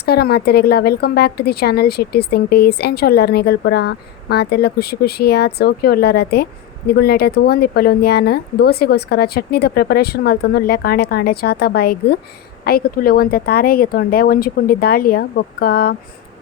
ನಮಸ್ಕಾರ ಮಾತೆರೆಗ್ಲ welcome back to the channel ಶಿಟ್ಟೀಸ್ ಥಿಂಗ್ ಪೀಸ್ ಎಂಚೊಲ್ಲರ್ ನಿಗಲ್ಪುರ ಮಾತೆಲ್ಲ ಖುಷಿ ಖುಷಿಯಾದ ಸೋಕಿ ಒಲ್ಲರತೆ ನಿಗುಲ್ ನೆಟೆ ತೂವೊಂದಿಪ್ಪಲೆ ಒಂದು ಯಾನ್ ದೋಸೆಗೋಸ್ಕರ ಚಟ್ನಿದ ಪ್ರಿಪರೇಷನ್ ಮಲ್ತೊಂದುಲ್ಲೆ ಕಾಂಡೆ ಕಾಂಡೆ ಚಾತ ಬಾಯಿಗ್ ಐಕ್ ತುಲೆ ಒಂತೆ ತಾರೆಗೆ ತೊಂಡೆ ಒಂಜಿ ಪುಂಡಿ ದಾಳಿಯ ಬೊಕ್ಕ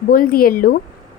ಬೊಲ್ದಿ ಎಳ್ಳು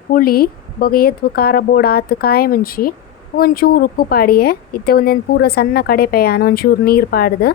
ಹುಳಿ ಬೊಕ ಏತು ಖಾರ ಬೋಡ ಆತು ಕಾಯಿ ಮುಂಚಿ ಒಂಚೂರು ಉಪ್ಪು ಪಾಡಿಯೆ ಇತ್ತೆ ಒಂದೆನ್ ಪೂರ ಸಣ್ಣ ಕಡೆಪೆಯಾನ ಒಂಚೂರು ನೀರು ಪಾಡ್ದು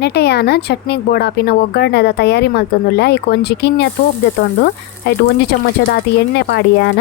ನೆಟೆಯಾನ ಚಟ್ನಿಗೆ ಬೋಡಾಪಿನ ಒಗ್ಗರಣೆದ ತಯಾರಿ ಮಲ್ತೊಂದುಲ್ಲೆ ಐಕ್ ಒಂಜಿ ಕಿನ್ಯ ತೋಪ್ದೆ ತೊಂಡು ಐಟ್ ಒಂಜಿ ಚಮಚದಾತಿ ಎಣ್ಣೆ ಪಾಡಿಯಾನ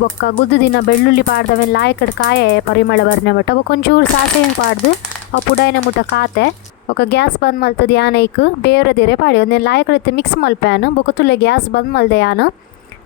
ಬೊಕ್ಕ ಗುದ್ದು ದಿನ ಬೆಳ್ಳುಳ್ಳಿ ಪಾಡ್ದವೆನ್ ಲಾಯ್ಕಡ್ ಕಾಯ ಪರಿಮಳ ಬರ್ನೆ ಬಟ್ಟ ಬೊಕ್ಕ ಒಂಚೂರು ಸಾಸಿವೆ ಪಾಡ್ದು ಅವು ಪುಡಾಯಿನ ಮುಟ್ಟ ಕಾತೆ ಬೊಕ್ಕ ಗ್ಯಾಸ್ ಬಂದ್ ಮಲ್ತದ ಯಾನ ಐಕ್ ಬೇರೆದೇರೆ ಪಾಡಿ ಒಂದೇನು ಲಾಯ್ಕಡ್ ಮಿಕ್ಸ್ ಮಲ್ಪ್ಯಾನ ಬೊಕ್ಕ ತುಲೆ ಗ್ಯಾಸ್ ಬಂದ್ ಮಲ್ದೆ ಯಾನ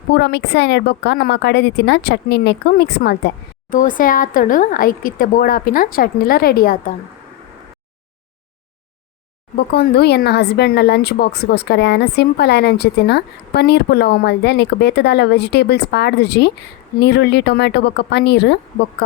ಪೂರ ಮಿಕ್ಸ್ ಆಯ್ನೆಡ್ ಬೊಕ್ಕ ನಮ್ಮ ಕಡೆದಿತ್ತಿನ ಚಟ್ನಿನೆಕ್ ಮಿಕ್ಸ್ ಮಲ್ತೆ ದೋಸೆ ಆತಡು ಐಕ್ ಇತ್ತೆ ಬೋಡಾಪಿನ ಚಟ್ನಿಲ ರೆಡಿ ಆತಾನ ಬೊಕೊಂದು ಎನ್ನ ಹಸ್ಬೆಂಡ್ನ ಲಂಚ್ ಬಾಕ್ಸ್ಗೋಸ್ಕರ ಯಾನ ಸಿಂಪಲ್ ಆಯ್ನ ಅಂಚಿತ್ತಿನ ಪನ್ನೀರ್ ಪುಲಾವ್ ಮಲ್ದೆ ನೆಕ್ ಬೇತದಾಲ ವೆಜಿಟೇಬಲ್ಸ್ ಪಾಡ್ದಿಜಿ ನೀರುಳ್ಳಿ ಟೊಮೆಟೊ ಬೊಕ್ಕ ಪನ್ನೀರ್ ಬೊಕ್ಕ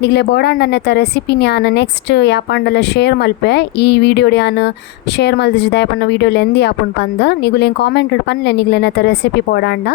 ನಿಗ್ಲೆ ಬೋಡಾಂಡನೆತ್ತ ರೆಸಿಪಿನ ಯಾನ ನೆಕ್ಸ್ಟ್ ಯಾಪಂಡಲ ಶೇರ್ ಮಲ್ಪೆ ಈ ವಿಡಿಯೋಡ್ ಯಾನ್ ಶೇರ್ ಮಲ್ದಿಜಿ ದಯಪಂಡ ವಿಡಿಯೋಲಿ ಎಂದಿ ಯಾಪುಂಡು ಪಂದ್ ನಿಗುಲೇನು ಕಾಮೆಂಟ್ ಪನ್ಲೆ ನಿಗ್ಲೆನೆತ್ತ ರೆಸಿಪಿ ಬೋಡಾಂಡ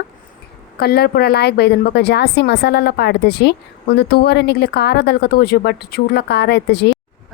ಕಲ್ಲರ್ ಪೂರ ಲಾಯ್ಕ್ ಬೈದನ್ ಬೊಕ್ಕ ಜಾಸ್ತಿ ಮಸಾಲಲ್ಲ ಪಾಡ್ದಿಜಿ ಒಂದು ತೂವರೆ ನಿಗ್ಲೆ ಖಾರದಲ್ಕ ತೋಜು ಬಟ್ ಚೂರ್ಲ ಖಾರ ಎತ್ತಜಿ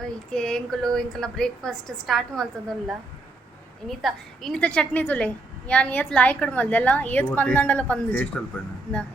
ಈಕೆ ಎಂಕಲ ಬ್ರೇಕ್ಫಾಸ್ಟ್ ಸ್ಟಾರ್ಟ್ ಮಲ್ತದಲ್ಲ ಇನ್ನಿತ ಚಟ್ನಿ ತುಲೆ ಯಾನ್ ಏತ್ ಲಾಯ್ಕಡ್ ಮಲ್ದೆಲ್ಲ ಏತ್ ಪಂದಂಡಲ ಪಂದುಜಿ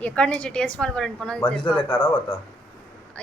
ಎಕ್ಕಡ್ನಿಚೆ ಟೇಸ್ಟ್ ಮಾಡಿ ಬರಂಡ್ ಪನ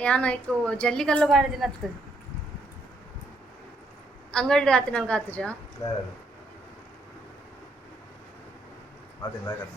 ಯಾನ ಐಕು ಜಲ್ಲಿ ಕಲ್ಲು ಬಾಡಿದಿನತ್ತು ಅಂಗಡಿ ಆತಿನಲ್ ಕಾತುಜ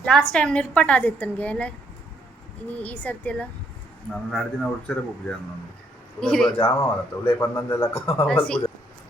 ಲಾಸ್ಟ್ ಟೈಮ್ ನಿರ್ಪಟ್ ಆದಿತ್ತನ್ಗೆ ಅಲ್ಲ ಈ ಸರ್ತಿ ಎಲ್ಲ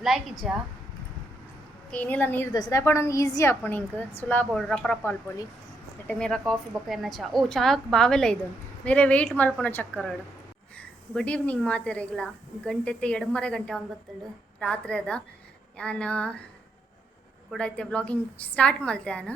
ಲೈಕ್ ಇಜ್ಜ ಏನಿಲ್ಲ ನೀರು ದೋಸೆ ದಯಪಡ ಒಂದು ಈಸಿ ಆಪಣ ಇಂಕ್ ಸುಲಾಭ ರಪ ರಪ ಅಲ್ಪೊಲಿ ನೆಟ್ಟೆ ಮೇರ ಕಾಫಿ ಬೊಕ್ಕ ಎನ್ನ ಚಾ ಓ ಚಾಕ್ ಬಾವೆಲ್ಲ ಇದು ಮೇರೆ ವೆಯ್ಟ್ ಮಲ್ಪೊನ ಚಕ್ಕರಡು ಗುಡ್ ಈವ್ನಿಂಗ್ ಮಾತೆರೆಗ್ಲ ಗಂಟೆತ್ತೆ ಎಡಮರೆ ಗಂಟೆ ಅವ್ನು ಬತ್ತಂಡು ರಾತ್ರಿ ಅದ ಯಾನ ಕೂಡ ಐತೆ ವ್ಲಾಗಿಂಗ್ ಸ್ಟಾರ್ಟ್ ಮಲ್ತೆ ಯಾನ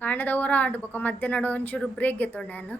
ಕಾಣದ ಹೊರ ಆಡು ಬೊಕ್ಕ ಮಧ್ಯಾಹ್ನ ಒಂಚೂರು ಬ್ರೇಕ್ ಗೆತ್ತೊಂಡೆ ನಾನು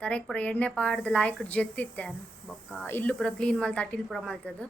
ತರೆಗೆ ಪೂರ ಎಣ್ಣೆ ಪಾಡ್ದು ಲಾಯ್ಕಡ್ ಜೆತ್ತಿತ್ತೆ ನಾನು ಬೊಕ್ಕ ಇಲ್ಲು ಪೂರ ಕ್ಲೀನ್ ಮಲ್ತು ಅಟಿಲ್ ಪೂರ ಮಲ್ತದು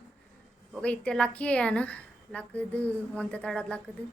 ಬೊಕ್ಕ ಇತ್ತೆ ಲಕ್ಕಿ ಯಾನು ಲಕ್ಕದು ಒಂತೆ ತಡದ ಲಕ್ಕದು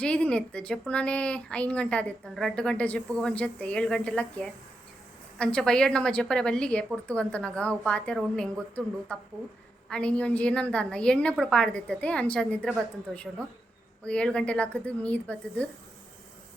ಜೈದಿನ ಎತ್ತು ಜಪ್ಪು ನಾನೇ 5 ಗಂಟೆ ಆದಿತ್ತಂಡು 2 ಗಂಟೆ ಜಪ್ಪುಗೆ ಒಂದು ಜತ್ತೆ 7 ಗಂಟೆ ಲಕ್ಕೆ ಅಂಚ ಬೈಯಡ್ ನಮ್ಮ ಜಪ್ಪರೆ ಬಲ್ಲಿಗೆ ಪೊರ್ತುವಂತನಾಗ ಅವು ಪಾತ್ಯಾರ ಉಣ್ಣೆ ಹೆಂಗೆ ಗೊತ್ತುಂಡು ತಪ್ಪು ಆ್ಯಂಡ್ ಇನ್ನು ಒಂಜಿ ಏನಂದ ಅನ್ನ ಎಣ್ಣೆ ಪೂರ ಪಾಡ್ದಿತ್ತತೆ ಅಂಚ ನಿದ್ರೆ ಬತ್ತಂತ ತೋರ್ಸೋಡು 7 ಗಂಟೆ ಲಕ್ಕದು ಮೀದು ಬತ್ತದು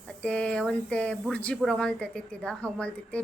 ಮತ್ತು ಒಂತೆ ಬುರ್ಜಿ ಪೂರ ಮಲ್ತೆ ತೆತ್ತಿದ ಅವು ಮಲ್ತಿತ್ತೆ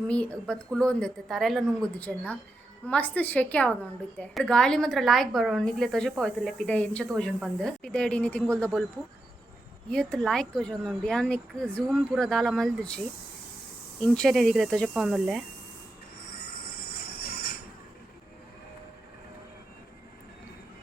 ಬತ್ ಕುಲೊಂದಿತ್ತೆ ತರೆಲ್ಲ ನುಂಗುದು ಚೆನ್ನ ಮಸ್ತ್ ಶೆಕೆ ಅವನುಂಡು ಇತ್ತೆ ಗಾಳಿ ಮಾತ್ರ ಲಾಯ್ಕ್ ಬರೋ ನಿಗ್ಲೆ ತೊಜಪ ಹೋಯ್ತಲ್ಲ ಪಿದೆ ಎಂಚ ತೋಜುಂಡು ಬಂದು ಪಿದೆ ಇಡೀನಿ ತಿಂಗೊಲ್ದ ಬಲ್ಪು ಇವತ್ತು ಲಾಯ್ಕ್ ತೋಜೊಂದುಂಡು ಯಾನಿಕ್ ಝೂಮ್ ಪೂರ ದಾಲ ಮಲ್ದಿಜಿ ಇಂಚನೆ ದಿಗ್ಲೆ ತೊಜಪ ಒಂದೊಲ್ಲೆ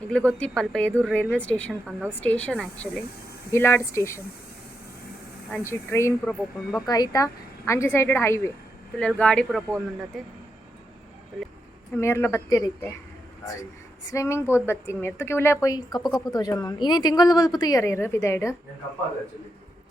ಈಗಲೇ ಗೊತ್ತಿಪ್ಪಲ್ಪ ಎದುರು ರೈಲ್ವೆ ಸ್ಟೇಷನ್ ಬಂದವು ಸ್ಟೇಷನ್ ಆ್ಯಕ್ಚುಲಿ ಭಿಲಾಡ್ ಸ್ಟೇಷನ್ ಅಂಚಿ ಟ್ರೈನ್ ಪೂರ ಪೋಪುಂಡು ಬೊಕ್ಕ ಐತ ಅಂಚೆ ಸೈಡೆಡ್ ಹೈವೇ ತುಲೆಲ್ ಗಾಡಿ ಪೂರ ಪೋನುಂಡತೆ ಮೇರ್ಲ ಬತ್ತೇರಿತ್ತೆ ಸ್ವಿಮ್ಮಿಂಗ್ ಪೋದ್ ಬತ್ತೀನಿ ಮೇರ್ ತುಕೆ ಉಲೆ ಪೋಯಿ ಕಪ್ಪು ಕಪ್ಪು ತೋಜೊಂದು ಇನ್ನೇ ತಿಂಗೊಲ್ದ ಬಲ್ಪು ತುಯ್ಯರೇರು ಪಿದಾಯ್ಡ್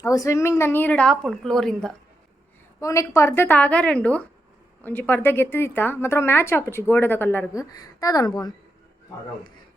ಅವು ಸ್ವಿಮ್ಮಿಂಗ್ನ ನೀರಿಡ್ ಆಪುಂಡು ಕ್ಲೋರಿಂದ ನೆಕ್ ಪರ್ದೆ ತಾಗಾರೆಂಡು ಒಂಜಿ ಪರ್ದೆ ಗೆತ್ತದಿತ್ತ ಮಾತ್ರ ಮ್ಯಾಚ್ ಆಪುಜಿ ಗೋಡೆದ ಕಲ್ಲರ್ಗ್ ತಾದನ್ ಬೋನ್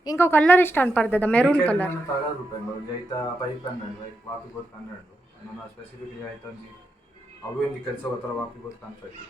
ಇಂಕ ಕಲರ್ ಇಷ್ಟ ಅನ್ ಪರ್ದೆದ ಮೆರೂನ್ ಕಲರ್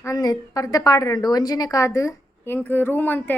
ಅಂದೆ ಪರ್ದೆ ಪಾಡ್ರೆಂಡು ಒಂಜಿನೆ ಕಾದು ಎಂಕ್ ರೂಮ್ ಅಂತೆ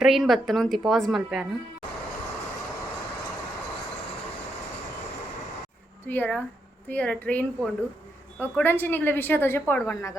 ಟ್ರೈನ್ ಬತ್ತನು ಅಂತಿ ಪಾಸ್ ಮಲ್ಪ್ಯಾನು ತುಯ್ಯರ ಟ್ರೈನ್ ಪೋಂಡು ಕೊಡಂಚಿನಿಗ್ಲೆ ವಿಷಯ ತಜೆ ಪಾಡ್ಬಣ್ಣಾಗ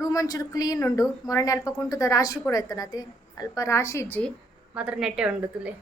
ರೂಮ್ ಒಂಚೂರು ಕ್ಲೀನ್ ಉಂಡು ಮೊರಣ್ಣೆ ಅಲ್ಪ ಕುಂಟುದ ರಾಶಿ ಕೂಡ ಇತ್ತನತೆ ಅಲ್ಪ ರಾಶಿ ಇಜ್ಜಿ ಮಾತ್ರ ನೆಟ್ಟೆ ಉಂಡು ತುಲೆ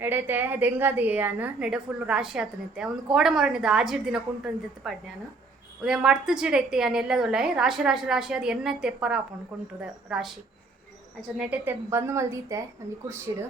ನೆಡೈತೆ ದೆಂಗಾದಿ ಯಾನು ನೆಡೆ ಫುಲ್ ರಾಶಿ ಆತನಿತ್ತೆ ಒಂದು ಕೋಡೆ ಮೊರಣಿದ ಆಜಿಡ್ ದಿನ ಕುಂಟು ಎತ್ತು ಪಾಡ್ ನಾನು ಉದೇ ಮರ್ತು ಚಿಡೈತೆ ಯಾನು ಎಲ್ಲದೊಲೆ ರಾಶಿ ರಾಶಿ ರಾಶಿ ಅದು ಎಣ್ಣೆ ತೆಪ್ಪರ ಹಾಕೊಂಡು ಕುಂಟುದ ರಾಶಿ ಅಂಚ ನೆಟ್ಟೈತೆ ಬಂದು ಮಲ್ದೀತೆ ಒಂಜಿ ಕುರ್ಚಿಡು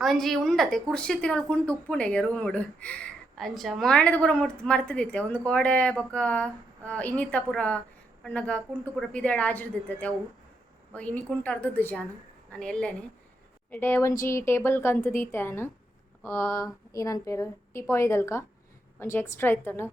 ಒಂಜಿ ಉಂಡತೆ ಕುರ್ಚಿ ತಿನ್ನೋಳು ಕುಂಟು ಉಪ್ಪುಣೆಗೆ ರೂಮುಡು ಅಂಚ ಮಾರಣದ ಪೂರ ಮರ್ತದಿತ್ತೆ ಒಂದು ಕೋಡೆ ಬೊಕ್ಕ ಇನ್ನಿತ್ತ ಪೂರ ಅಣ್ಣಗ ಕುಂಟು ಪೂರ ಪಿದಾಡ್ ಆಜಿರ್ದಿತ್ತತೆ ಅವು ಇನಿ ಕುಂಟು ಅರ್ಧದ್ದು ಜಾನು ನಾನು ಎಲ್ಲೇನೆ ಎಡೆ ಒಂಜಿ ಟೇಬಲ್ ಕಂತು ದೀತೆ ನಾನು ಏನನ್ ಪೇರು ಟಿಪಾಯ್ದಲ್ಕ ಒಂಜಿ ಎಕ್ಸ್ಟ್ರಾ ಇತ್ತಂಡು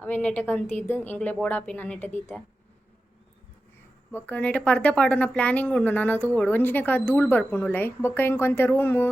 ಅವೇನು ನೆಟ್ಟೆ ಕಂತಿದ್ದು ಇಂಗ್ಲೆ ಬೋಡಾಪಿನ ನೆಟ್ಟೆ ದೀತೆ ಬೊಕ್ಕ ನೆಟ್ಟೆ ಪರ್ದೆ ಪಾಡೋನ ಪ್ಲ್ಯಾನಿಂಗ್ ಉಂಡು ನಾನು ತೋಡು ಒಂಜಿನೆಕ ಧೂಳು ಬರ್ಪುಂಡುಲೆ ಬೊಕ್ಕ ಹಿಂಗೆ ಕೊಂತೆ ರೂಮು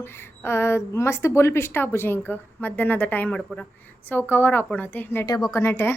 ಮಸ್ತ್ ಬೊಲ್ಪ್ ಇಷ್ಟ ಆಪುಜೆ ಇಂಕ್ ಮಧ್ಯಾಹ್ನದ ಟೈಮ್ ಪೂರ ಸೊ ಕವರ್ ಆಪುಣತೆ ನೆಟ್ಟೆ ಬೊಕ್ಕ ನೆಟ್ಟೆ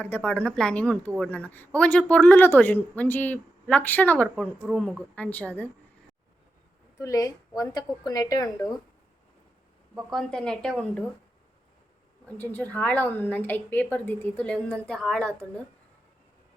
ಅರ್ಧ ಪಾಡೋನ ಪ್ಲ್ಯಾನಿಂಗ್ ಉಂಟು ಓಡ್ ನನ್ನ ಒಂಚೂರು ಪೊರ್ಲುಲ ತೋಜುಂಡು ಒಂಜಿ ಲಕ್ಷಣ ಬರ್ಪುಂಡು ರೂಮುಗು ಅಂಚಾದು ತುಲೆ ಒಂತೆ ಕುಕ್ಕು ನೆಟೆ ಉಂಡು ಬೊಕೊಂತೆ ನೆಟೆ ಉಂಡು ಒಂಚೂರು ಹಾಳ ಉಂಡು ನಂಗೆ ಐಕ್ ಪೇಪರ್ ದಿತ್ತಿ ತುಲೆ ಒಂದಂತೆ ಹಾಳಾತುಂಡು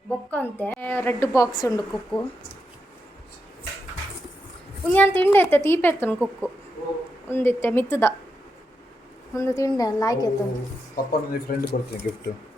ಬೊಕ್ಕಂತೆ ರೆಡ್ ಬಾಕ್ಸ್ ಉಂಡು ಕುಕ್ಕು ಉನ್ಯಾನ್ ತಿಂಡಿ ಐತೆ ತೀಪೆ ಎತ್ತನು ಕುಕ್ಕು ಒಂದಿತ್ತೆ ಮಿತ್ತದ ಒಂದು ತಿಂಡಿ ಲಾಯ್ಕ್ ಎತ್ತನು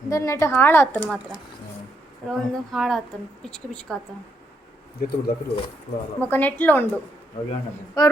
ಇದನ್ನ ನೆಟ್ಟು ಹಾಳಾತನು ಮಾತ್ರ ಒಂದು ಹಾಳಾತನು ಪಿಚ್ಕ ಪಿಚ್ಕಾತನು ಮೊಕ್ಕ ನೆಟ್ಲ ಉಂಡು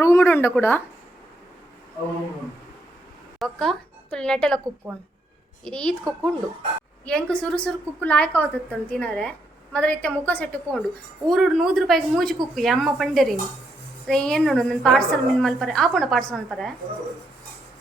ರೂಮುಡು ಉಂಡ ಕೂಡ ಒಕ್ಕ ತುಳಿ ನೆಟ್ಟೆಲ್ಲ ಕುಕ್ಕೊಂಡು ಇದು ಈದ್ ಕುಕ್ಕು ಎಂಕ್ ಸುರು ಸುರು ಕುಕ್ಕು ಲಾಯ್ಕ ಅವತ್ತನು ತಿನ್ನರೆ ಮಾತ್ರ ಇತ್ತೆ ಮುಖ ಸೆಟ್ಟುಕೊಂಡು ಊರುಡು 100 ರೂಪಾಯಿಗೆ ಮೂಜಿ ಕುಕ್ಕು ಎಮ್ಮ ಪಂಡೆರಿನಿ ಏನು ನೋಡು ನನ್ನ ಪಾರ್ಸಲ್ ಮಿನ್ ಮಲ್ಪರೆ ಆಪುಂಡ ಪಾರ್ಸಲ್ ಮಲ್ಪರೆ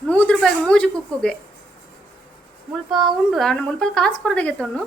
100 ರೂಪಾಯಿಗೆ ಮೂಜಿ ಕುಕ್ಕುಗೆ ಮುಲ್ಪ ಉಂಡು ಅಣ್ಣ ಮುಲ್ಪಲ್ಲಿ ಕಾಸು ಕೊರದಾಗೆ ತೊಣ್ಣು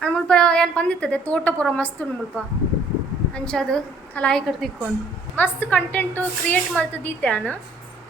ಅಣ್ಣ ಮುಲ್ಪ ಏನು ಬಂದಿರ್ತದೆ ತೋಟ ಪೂರ ಮಸ್ತ್ ಉಂಡು ಮುಲ್ಪ ಅಂಚದು ಲಾಯ್ ಕಡೆ ತಿಕ್ಕೊಂಡು ಮಸ್ತ್ ಕಂಟೆಂಟು ಕ್ರಿಯೇಟ್ ಮಲ್ತು ದೀತೆ ಅಣ್ಣ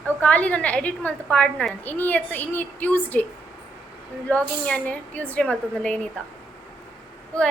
ಅವು ಖಾಲಿ ನನ್ನ ಎಡಿಟ್ ಮಲ್ತು ಪಾಡ್ನ ಇನಿ ಟ್ಯೂಸ್ಡೇ ವ್ಲಾಗಿಂಗ್ ಯಾನೆ ಟ್ಯೂಸ್ಡೇ ಮಲ್ತಂದಲ್ಲ ಏನೀತ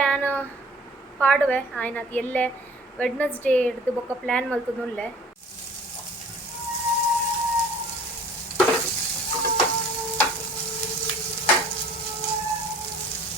ನಾನು ಪಾಡುವೆ ಆಯ್ನಾತು ಎಲ್ಲೇ ವೆಡ್ನಸ್ಡೇ ಹಿಡ್ದು ಬೊಕ್ಕ ಪ್ಲ್ಯಾನ್ ಮಲ್ತುನುಲ್ಲೆ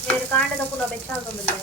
ಬೇರೆ ಕಾಂಡದ ಕುಲ ಬೆಚ್ಚಾಲ್ತಂದಿಲ್ಲ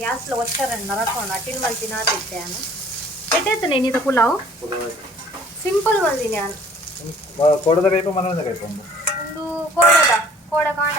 ಗ್ಯಾಸ್ಲ ಒತ್ತರನ್ನು ನರಕೊಂಡು ಅಟಿಲ್ ಮಲ್ತಿನ ಆತಿದ್ದೆ ನಾನು ಎಟ್ಟೇತನೆ ನೀತ ಪುಲಾವ್ ಸಿಂಪಲ್ ಮಲ್ದಿನಿ ನಾನು ಒಂದು ಕೋಡ ಕಾಣ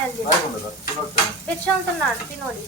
ಬೆಚ್ಚ ನಾನು ತಿನ್ನೋಡಿ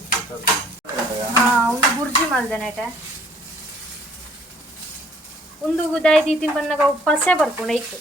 ಒಂದು ಬುರ್ಜಿ ಮಲ್ದೆ ನೆಟೆ ಒಂದು ಗುದಾಯಿ ತೀತಿನ ಬನ್ನಾಗ ಪಸೆ ಬರ್ಕೊಂಡು ಐಕ್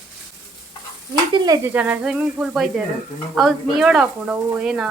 ನೀತಿಲ್ಲ ಇದ್ದೆ ಜನ ಸ್ವಿಮ್ಮಿಂಗ್ ಪೂಲ್ ಬೈದೇರು ಅವ್ರು ನೀಯೋಡ್ ಹಾಕೊಂಡು ಅವು ಏನ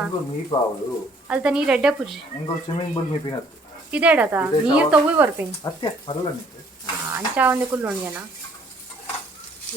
ಅಲ್ತ ನೀರು ಎಡ್ಡೆ ಪೂಜೆ ಇದೇಡತ ನೀರು ತಗೋ ಬರ್ತೀನಿ ಅಂಚ ಒಂದು ಕುಲ್ ನೋಡ್ಯಾನ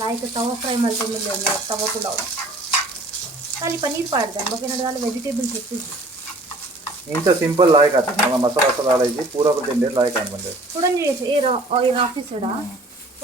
ಲಾಯ್ಕ್ ತವ ಫ್ರೈ ಮಲ್ತೊಂದಿಲ್ಲ ತವ ಪುಲಾವ್ ಖಾಲಿ ಪನ್ನೀರ್ ಪಾಡ್ದೆ ಬಗ್ಗೆ ನಡೆದಾಲು ವೆಜಿಟೇಬಲ್ಸ್ ಇರ್ತಿದ್ವಿ इंच सिंपल लायक आता मला मसाला मसाला आलायची पूरा तिंडे लायक आहे म्हणजे पुढं ऑफिस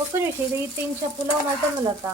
ఒక్క నిమిషం ఇది ఇంచ పులావ్ మల్తొందులత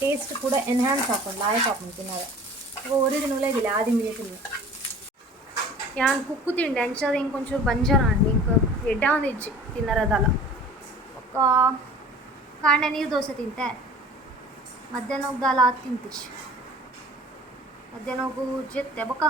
టేస్ట్ కూడా ఎన్హాన్స్ ఆపండి లాయక్ ఆపండి తినాలి ఒరిజినల్ ಇದಿಲ್ಲ ಆದಿ ಮಿನಿಟಿಲ್ಲ ಯಾನ್ ಕುಕ್ಕು ತಿಂಡಿ ಅಂಚದ ಇಂಕೊಂಚೂರು ಬಂಜಾರ ಅಂಡಿ ಇಂಕ ಎಡ್ಡ ಒಂದು ಇಜ್ಜಿ ತಿನ್ನರದಲ್ಲ ಒಕ್ಕ ಕಾಂಡೆ ನೀರು ದೋಸೆ ತಿಂತೆ ಮಧ್ಯಾಹ್ನ ಹೋಗ್ದಲ್ಲ ಅದು ತಿಂತಿಚ್ಚಿ ಮಧ್ಯಾಹ್ನ ಹೋಗು ಜೆತ್ತೆ ಬೊಕ್ಕ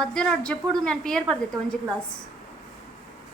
ಮಧ್ಯಾಹ್ನ ಜಪ್ಪುಡು ನಾನು ಪೇರ್ ಬರ್ದಿತ್ತೆ ಒಂಜಿ ಕ್ಲಾಸ್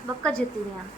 ಬೊಕ್ಕ ಜೆತ್ತೀನಿ ನಾನು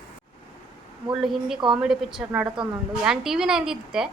ಮುಳ್ಳು ಹಿಂದಿ ಕಾಮಿಡಿ ಪಿಕ್ಚರ್ ನಡತೊಂದುಂಡು ಯಾನ್ ಟಿ ವಿ ನೈಂದಿದ್ದೆ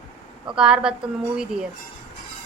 ఒక 6 ಮೂವಿ ದಿಯರ್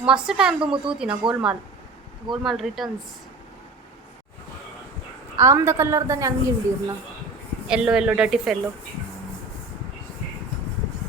ಮಸ್ತ್ ಟೈಮ್ ದುಮ್ಮು ತೂತಿನ ಗೋಲ್ಮಾಲ್ ರಿಟರ್ನ್ಸ್ ಆಮ್ದ ಕಲರ್ದನೆ ಅಂಗಿ ಉಂಡಿರ್ನ ಎಲ್ಲೋ ಡಟಿ ಫೆಲ್ಲೋ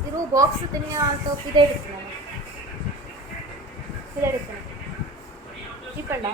ಇರು ಬಾಕ್ಸ್ ತಿನಿ ಆಲ್ತೋ ಇದೇ ಇಡ್ತೀನಿ ಟೀಪಂಡ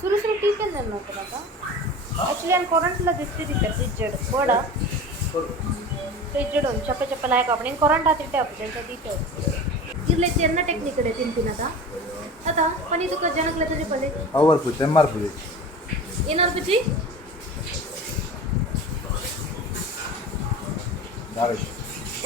ಸುರು ಟೀಪನ್ ನೋಡ್ತಾರ ಆ್ಯಕ್ಚುಲಿ ನಾನು ಕೊರಂಟ್ಲ ದಿತ್ತಿದ್ದೆ ಫ್ರಿಜ್ಜಡ್ ಬೋಡ ಫ್ರಿಜ್ಜಡ್ ಒಂದು ಚಪ್ಪ ಲಾಯಕ್ ಆಪಣ ನೀನು ಕೊರಂಟ್ ಆತಿಟ್ಟೆ ಆಪುತ್ತೆ ಅಂತ ದೀಪೆ ಇರ್ಲೈತಿ ಎನ್ನ ಟೆಕ್ನಿಕ್ ಇದೆ ತಿಂತಿನದ ಅದ ಪನಿದುಕ ಜನಕ್ಲೆ ತಜಿ ಪಲ್ಲೆ ಅವರ್ ಪುಜಿ ಎಮ್ಮಾರ್ ಪುಜಿ ಏನಾರ್ ಪುಜಿ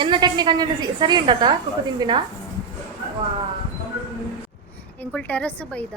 ಎನ್ನ ಟೆಕ್ನಿಕ್ ಅಂದ್ರೆ ಸರಿ ಉಂಡತ ಕುಕ್ಕು ತಿಂಬಿನ ಎಂಕುಲ್ ಟೆರಸ್ ಬೈದ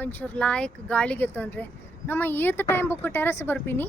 ಒಂಚೂರು ಲಾಯಕ್ ಗಾಳಿಗೆ ತಂದ್ರೆ ನಮ್ಮ ಏತ ಟೈಮ್ ಬುಕ್ ಟೆರಸ್ ಬರ್ಪಿನಿ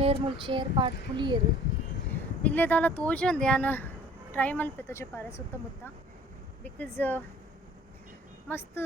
ಮೇರ್ಮುಲ್ ಚೇರ್ ಪಾಟ್ ಪುಲಿಯರು ಇಲ್ಲೇದಲ್ಲ ತೋಜಂದು ಯಾನು ಟ್ರೈ ಮಲ್ಪೆ ತೋಜಪಾರೆ ಸುತ್ತಮುತ್ತ ಬಿಕಾಸ್ ಮಸ್ತ್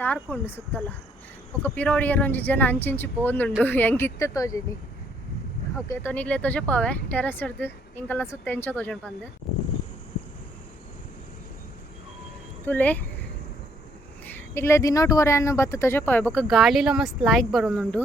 ಡಾರ್ಕ್ ಉಂಡು ಸುತ್ತಲ್ಲ ఒక ಪಿರೋಡಿಯರ್ ಒಂಜಿ ಜನ ಅಂಚಿಂಚಿ ಪೋಂದುಂಡು ಹೆಂಗಿತ್ತೆ ತೋಜಿನಿ ಓಕೆ ತೊನಿಗ್ಲೆ ತೋಜಪಾವೆ ಟೆರಸ್ ಹಿಡ್ದು ಇಂಕಲ್ಲ ಸುತ್ತ ಎಂಚ ತೋಜಂಡು ಬಂದೆ ತುಲೆ ಈಗಲೇ ದಿನೋಟುವರೆ ಅನ್ನು ಬತ್ತ ತೋಜಪಾವೆ ಬೊಕ್ಕ ಗಾಳಿಲ ಮಸ್ತ್ ಲಾಯ್ಕ್ ಬರೋನುಂಡು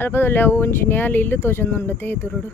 ಅಲ್ಪದಲ್ಲೇ ಅವು ಒಂಜಿನೇ ಅಲ್ಲಿ ಇಲ್ಲು ತೋಜೊಂದುಂಡು ತೇದುರುಡು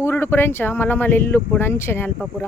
ಊರುಡು ಪುರೆಂಚ ಮಲ ಇಲ್ಲು ಪುಡ ಅಂಚೆನೆ ಅಲ್ಪ ಪುರ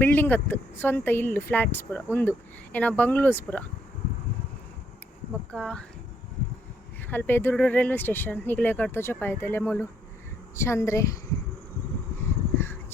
ಬಿಲ್ಡಿಂಗ್ ಹತ್ತು ಸ್ವಂತ ಇಲ್ಲು ಫ್ಲ್ಯಾಟ್ಸ್ ಪುರ ಒಂದು ಏನ ಬಂಗ್ಲೂಸ್ ಪುರ ಬೊಕ್ಕ ಅಲ್ಪ ಎದುರುಡು ರೈಲ್ವೆ ಸ್ಟೇಷನ್ ಈಗಲೇ ಕಡೆ ತೋಜಪಾಯ್ತೆ ಲೆಮೋಲು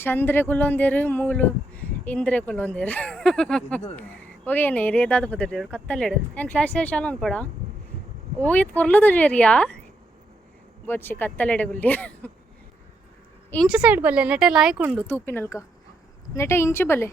ಚಂದ್ರೆ ಕುಲ್ಲೊಂದೇರು ಮೂಲು ಇಂದ್ರೆ ಕುಲ್ಲೊಂದೇರು ಹೋಗೇನೆ ರೇದಾದ ಪುದರ್ದೇವ್ರು ಕತ್ತಲೆಡು ಏನು ಫ್ಲ್ಯಾಶ್ ಶಾಲ ಅನ್ಪಡ ಓ ಇದು ಪೊರ್ಲದು ಜೇರಿಯಾ ಬೊಚ್ಚಿ ಕತ್ತಲೆಡೆ ಗುಲ್ಲಿ ಇಂಚು ಸೈಡ್ ಬಲ್ಲೆ ನೆಟೆ ಲಾಯ್ಕ್ ಉಂಡು ತೂಪಿನಲ್ಕ ನೆಟೆ ಇಂಚು ಬಲ್ಲೆ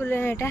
ಫುಲ್ ಏನೇಟೆ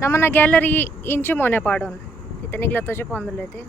ನಮ್ಮನ್ನ ಗ್ಯಾಲರಿ ಇಂಚು ಮೊನೆ ಪಾಡೋನು ಇತ್ತೆ ನಿಗ್ಲ ತೋಜೆ ಪೊಂದುಲ್ಲೈತೆ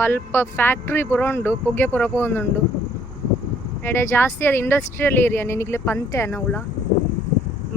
ಅಲ್ಪ ಫ್ಯಾಕ್ಟ್ರಿ ಪೂರ ಉಂಡು ಪೊಗ್ಗೆ ಪೂರ ಪೋಂದುಂಡು ನೆಡೆ ಜಾಸ್ತಿ ಅದು ಇಂಡಸ್ಟ್ರಿಯಲ್ ಏರಿಯಾ ನಿನಗ್ಲೆ ಪಂತೆ ಅನ್ನವುಳ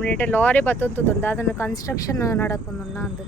ನೆಡೆ ಲಾರಿ ಬತ್ತೊಂದುಂಡು ಅದನ್ನು ಕನ್ಸ್ಟ್ರಕ್ಷನ್ ನಡಪೊಂದುಂಡ ಅಂದು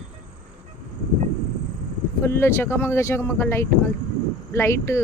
ಫುಲ್ ಜಗಮಗ ಲೈಟ್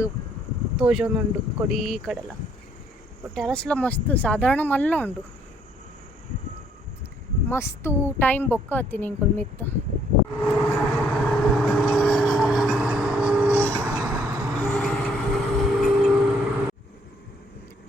ತೋಜೊಂದುಂಡು ಕೊಡಿ ಈ ಕಡೆಲ್ಲ ಟೆರಸ್ಲ ಮಸ್ತ್ ಸಾಧಾರಣ ಮಲ್ಲ ಉಂಡು ಮಸ್ತು ಟೈಮ್ ಬೊಕ್ಕ ಹತ್ತೀನಿ ಇಂಕೊಲ್ ಮಿತ್ತ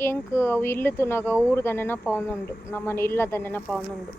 ಎಂಕ್ ಅವು ಇಲ್ಲು ತುನಗ ಊರ್ದ ನೆನಪಾವೊಂದುಂಡು ನಮ್ಮನೆ ಇಲ್ಲದ ನೆನಪಾವೊಂದುಂಡು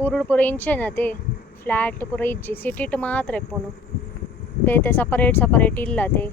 ಊರುಡು ಪೂರ ಇಂಚೆನತೆ ಫ್ಲ್ಯಾಟ್ ಪೂರ ಇಜ್ಜಿ ಸಿಟಿಟ್ ಮಾತ್ರ ಎಪ್ಪುನು ಬೇತೆ ಸಪರೇಟ್ ಇಲ್ಲತೆ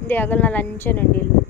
ಇಂದೆ ಅಗಲ್ನ ಅಂಚೆನುಂಡು ಇಲ್ಲ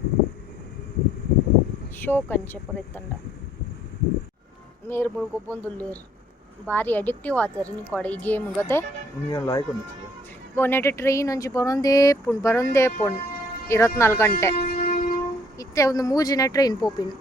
ಶೋಕ್ ಅಂಚೆ ಪೂರ ಇತ್ತಂಡ ಮೇರ್ ಮುಳು ಗೊಬ್ಬೊಂದುಲ್ಲೇರು ಭಾರಿ ಅಡಿಕ್ಟಿವ್ ಆತೇರು ನೀ ಕೊಡ ಈ ಗೇಮ್ ಗೊತ್ತೆ ನೆಟ್ಟೆ ಟ್ರೈನ್ ಒಂಜಿ ಬರೊಂದೇ ಪುಂಡು 24 ಗಂಟೆ ಇತ್ತೆ ಒಂದು 3 ದಿನ ಟ್ರೈನ್ ಪೋಪಿನ್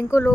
ಎಂಕುಲು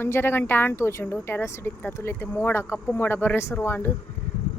ಒಂಜರ ಗಂಟೆ ಆಣ್ ತೋಜುಂಡು ಟೆರಸ್ ಡಿತ್ತ ತುಲೆತೆ ಮೋಡ ಕಪ್ಪು ಮೋಡ ಬರ್ರೆಸರುವಾಂಡು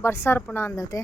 ಬರ್ಸಾರ್ ಪುಣ ಅಂದತೆ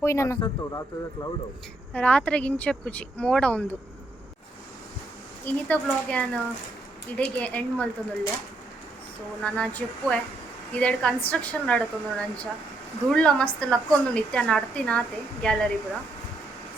ಪೋಯ್ ನನ್ನ ರಾತ್ರಿಗೆ ಇಂಚೆಪ್ಪುಜಿ ಮೋಡ ಒಂದು ಇನ್ನಿತ ಬ್ಲಾಗ್ ಏನು ಇಡೆಗೆ ಎಂಡ್ ಮಲ್ತೊಂದುಲ್ಲೆ ಸೊ ನಾನು ಚೆಪ್ಪುವೆ ಇದೆರಡು ಕನ್ಸ್ಟ್ರಕ್ಷನ್ ನಡತೊಂದು ಅಂಚ ಧೂಳ್ಳ ಮಸ್ತ್ ಲಕ್ಕೊಂದು ನಿತ್ಯ ನಡ್ತಿನಾತೆ ಗ್ಯಾಲರಿ ಪೂರ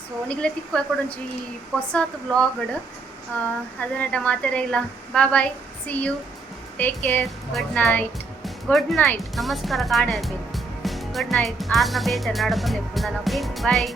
ಸೊ ನಿಗ್ಲೆ ತಿಕ್ಕುವೆ ಕೊಡೊಂಚಿ ಹೊಸಾತ್ ಬ್ಲಾಗ್ಡ್ ಅದನ್ನ ಮಾತಾಡೇ ಇಲ್ಲ bye see you take care good night ನಮಸ್ಕಾರ ಕಾಣೆ ಗುಡ್ ನೈಟ್ ಆರ್ನ ಬೇತೆ ನಡ್ಕೊಂಡು ನಾನು ಓಕೆ ಬಾಯ್